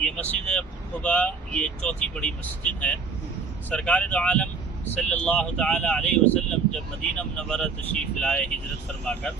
یہ مسجد قبا یہ چوتھی بڑی مسجد ہے۔ سرکار دو عالم صلی اللہ تعالی علیہ وسلم جب مدینہ منورہ تشریف لائے ہجرت فرما کر،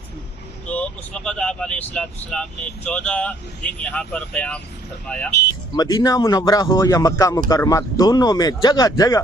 تو اس وقت آپ علیہ السلام نے 14 دن یہاں پر قیام فرمایا۔ مدینہ منورہ ہو یا مکہ مکرمہ، دونوں میں جگہ جگہ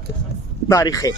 تاریخ ہے۔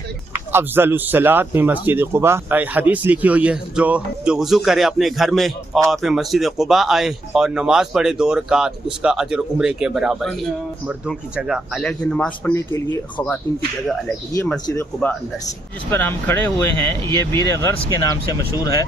افضل الصلاۃ میں مسجد قبا حدیث لکھی ہوئی ہے، جو وضو کرے اپنے گھر میں اور پھر مسجد قبا آئے اور نماز پڑھے 2 رکعت، اس کا اجر عمرے کے برابر ہے۔ مردوں کی جگہ الگ ہے نماز پڑھنے کے لیے، خواتین کی جگہ الگ ہے۔ یہ مسجد قبا اندر سے جس پر ہم کھڑے ہوئے ہیں یہ بیر غرس کے نام سے مشہور ہے،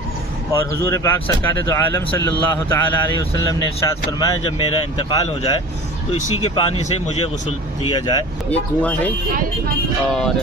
اور حضور پاک سرکار دو عالم صلی اللہ تعالی علیہ وسلم نے ارشاد فرمایا جب میرا انتقال ہو جائے تو اسی کے پانی سے مجھے غسل دیا جائے۔ یہ کنواں ہے اور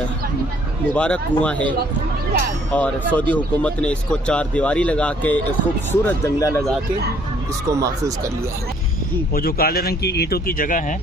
مبارک کنواں ہے، اور سعودی حکومت نے اس کو 4 دیواری لگا کے ایک خوبصورت جنگلہ لگا کے اس کو محفوظ کر لیا ہے۔ وہ جو کالے رنگ کی اینٹوں کی جگہ ہے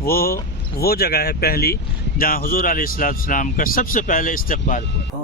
وہ جگہ ہے پہلی جہاں حضور علیہ السلام کا سب سے پہلے استقبال ہوا۔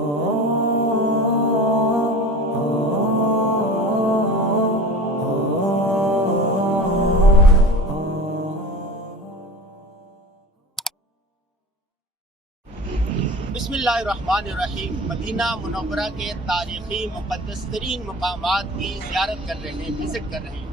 بسم اللہ الرحمن الرحیم۔ مدینہ منورہ کے تاریخی مقدس ترین مقامات کی زیارت کر رہے ہیں، وزٹ کر رہے ہیں۔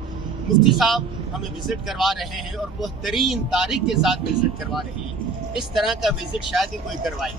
مفتی صاحب ہمیں وزٹ کروا رہے ہیں اور بہترین تاریخ کے ساتھ وزٹ کروا رہے ہیں۔ اس طرح کا وزٹ شاید ہی کوئی کروائے۔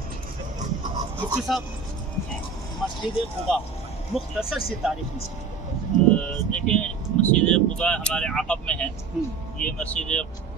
مفتی صاحب، مسجد قبا مختصر سی تاریخ دیکھیں، مسجد قبا ہمارے عقب میں ہے۔ یہ مسجد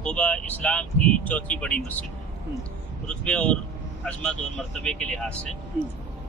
قبا اسلام کی چوتھی بڑی مسجد ہے، رتبے اور عظمت اور مرتبے کے لحاظ سے۔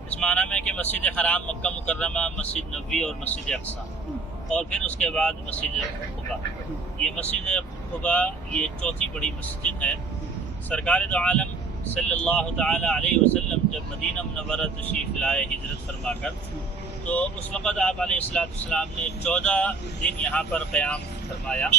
اس معنی میں کہ مسجد حرام مکہ مکرمہ، مسجد نبوی اور مسجد اقصی، اور پھر اس کے بعد مسجد قبا۔ یہ مسجد قبا یہ چوتھی بڑی مسجد ہے۔ سرکار دو عالم صلی اللہ تعالی علیہ وسلم جب مدینہ منورہ تشریف لائے ہجرت فرما کر، تو اس وقت آپ علیہ السلام نے 14 دن یہاں پر قیام فرمایا،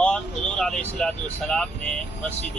اور حضور علیہ السلام نے مسجد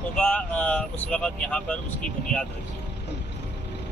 قبا اس وقت یہاں پر اس کی بنیاد رکھی۔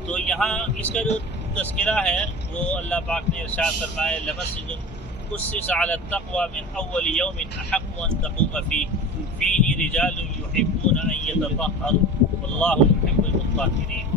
تو یہاں اس کا جو تذکرہ ہے وہ اللہ پاک نے ارشاد فرمایا لمسجد اسس علی التقوی من اول یوم احق ان تقوم فیہ رجال یحبون ان یتطہروا واللہ یحب المطہرین۔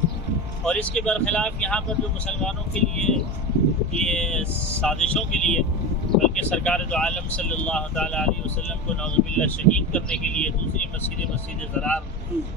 اور اس کے برخلاف یہاں پر جو مسلمانوں کے لیے یہ سازشوں کے لیے، بلکہ سرکار دو عالم صلی اللہ تعالی علیہ وسلم کو نعوذ باللہ شہید کرنے کے لیے دوسری مسجد ضرار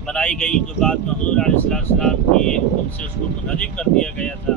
بنائی گئی، جو بعد میں حضور علیہ السلام کے حکم سے اس کو منہدم کر دیا گیا تھا۔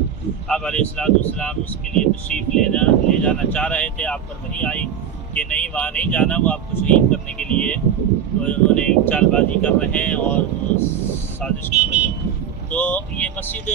آپ علیہ السلام اس کے لیے تشریف لے جانا چاہ رہے تھے، آپ پر وحی آئی کہ نہیں، وہاں نہیں جانا، وہ آپ کو شہید کرنے کے لیے انہوں نے چال بازی کر رہے ہیں اور سازش کر رہے ہیں۔ تو یہ مسجد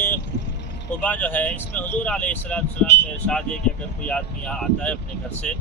قبا جو ہے، اس میں حضور علیہ السلام کا ارشاد ہے کہ اگر کوئی آدمی یہاں آتا ہے اپنے گھر سے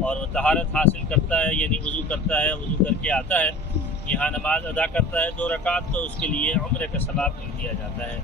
اور وہ طہارت حاصل کرتا ہے، یعنی وضو کرتا ہے، وضو کر کے آتا ہے، یہاں نماز ادا کرتا ہے 2 رکعت، تو اس کے لیے عمرے کا ثواب لکھ دیا جاتا ہے۔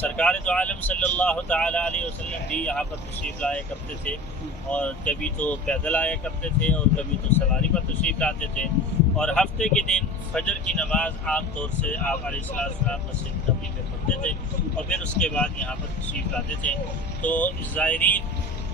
سرکار دو عالم صلی اللہ تعالی علیہ وسلم بھی یہاں پر تشریف لایا کرتے تھے، اور کبھی تو پیدل آیا کرتے تھے اور کبھی تو سواری پر تشریف لاتے تھے، اور ہفتے کے دن فجر کی نماز عام طور سے آپ علیہ السلام مسجد نبوی میں پڑھتے تھے، اور پھر اس کے بعد یہاں پر تشریف لاتے تھے۔ تو زائرین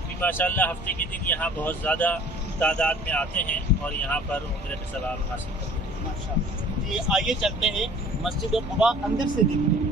بھی ماشاءاللہ ہفتے کے دن یہاں بہت زیادہ تعداد میں آتے ہیں اور یہاں پر عمرے کا ثواب حاصل کرتے ہیں۔ ماشاءاللہ۔ جی آئیے چلتے ہیں مسجد قبا اندر سے دیکھتے ہیں۔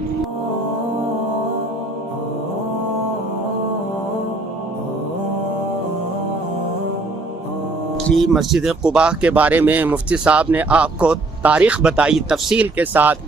جی، مسجد قبا کے بارے میں مفتی صاحب نے آپ کو تاریخ بتائی تفصیل کے ساتھ،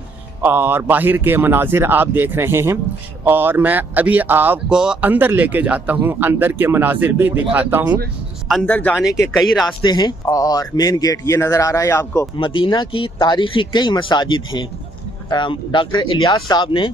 اور باہر کے مناظر آپ دیکھ رہے ہیں، اور میں ابھی آپ کو اندر لے کے جاتا ہوں، اندر کے مناظر بھی دکھاتا ہوں۔ اندر جانے کے کئی راستے ہیں، اور مین گیٹ یہ نظر آ رہا ہے آپ کو۔ مدینہ کی تاریخی کئی مساجد ہیں۔ ڈاکٹر الیاس صاحب نے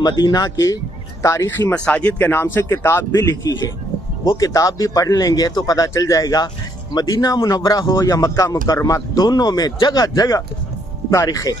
مدینہ کی تاریخی مساجد کے نام سے کتاب بھی لکھی ہے، وہ کتاب بھی پڑھ لیں گے تو پتہ چل جائے گا مدینہ منورہ ہو یا مکہ مکرمہ، دونوں میں جگہ جگہ تاریخ ہے،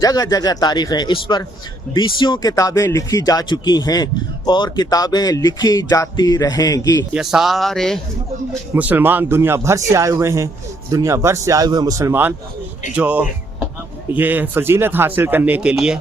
جگہ جگہ تاریخ ہے۔ اس پر 20 کتابیں لکھی جا چکی ہیں اور کتابیں لکھی جاتی رہیں گی۔ یہ سارے مسلمان دنیا بھر سے آئے ہوئے ہیں، دنیا بھر سے آئے ہوئے مسلمان جو یہ فضیلت حاصل کرنے کے لیے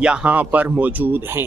یہاں پر موجود ہیں۔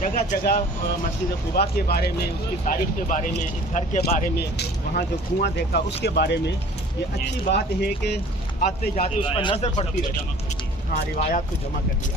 جگہ جگہ مسجد قباء کے بارے میں، اس کی تاریخ کے بارے میں، اس گھر کے بارے میں، وہاں جو کنواں دیکھا اس کے بارے میں. یہ اچھی بات ہے کہ آتے جاتے اس پر نظر پڑتی رہتی ہے. ہاں، روایات کو جمع کر دیا.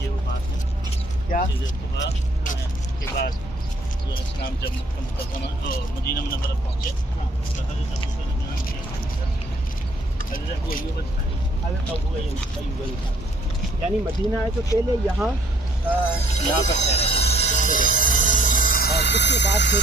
یہ وہ بات ہے کیا مسجد قباء کے بعد جو اسلام جب مکہ مکرمہ اور مدینہ منورہ پہنچے تو حضرت ابو بکر رضی اللہ عنہ یعنی مدینہ ہے تو پہلے یہاں پر ٹھہرے اور اس کے بعد پھر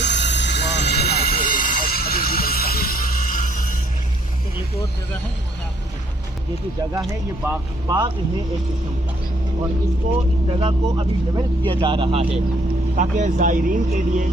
ایک اور جگہ ہے وہ میں آپ کو بتاؤں. یہ جو جگہ ہے یہ باغ ہے ایک قسم کا، اور اس جگہ کو ابھی ڈیولپ کیا جا رہا ہے تاکہ زائرین کے لیے،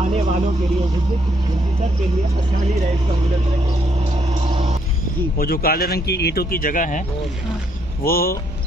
آنے والوں کے لیے، وزٹر کے لیے آسانی رہے، سہولت رہے. جی، وہ جو کالے رنگ کی اینٹوں کی جگہ ہے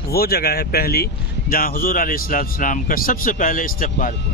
وہ جگہ ہے پہلی جہاں حضور علیہ السلام کا سب سے پہلے استقبال ہوا.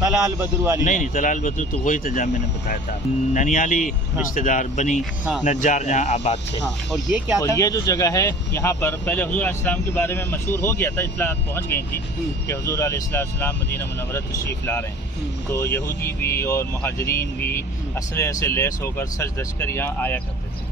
طلال بدر والی نہیں طلال بدر تو وہی تھا جہاں میں نے بتایا تھا، ننیالی رشتہ دار بنی نجار جہاں آباد تھے. اور یہ کیا اور تھا؟ یہ جو جگہ ہے یہاں پر پہلے حضور علیہ السلام کے بارے میں مشہور ہو گیا تھا، اطلاعات پہنچ گئی تھی کہ حضور علیہ السلام مدینہ منورہ تشریف لا رہے ہیں. تو یہودی بھی اور مہاجرین بھی اسلحے سے لیس ہو کر سج دج کر یہاں آیا کرتے تھے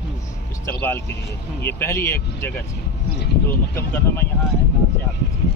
استقبال کے لیے. یہ پہلی ایک جگہ تھی. تو مکہ مکرمہ یہاں ہے، کہاں سے آتے تھے،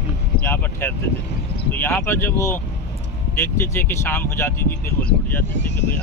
یہاں پر ٹھہرتے تھے. تو یہاں پر جب وہ دیکھتے تھے کہ شام ہو جاتی تھی پھر وہ لوٹ جاتے تھے کہ بھائی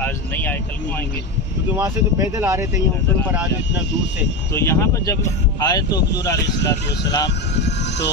آج نہیں آئے کل کو آئیں گے، کیونکہ وہاں سے تو پیدل آ رہے تھے، یہاں پر آ رہے اتنا دور سے. تو یہاں پر جب آئے تو حضور علیہ السلام تو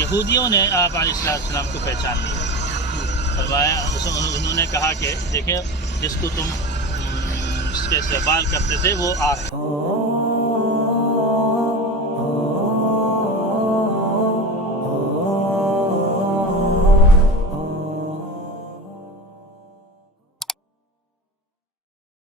یہودیوں نے آپ علیہ السلام کو پہچان لیا. فرمایا انہوں نے کہا کہ دیکھیں جس کو تم اس کے استقبال کرتے تھے وہ آ رہے ہیں.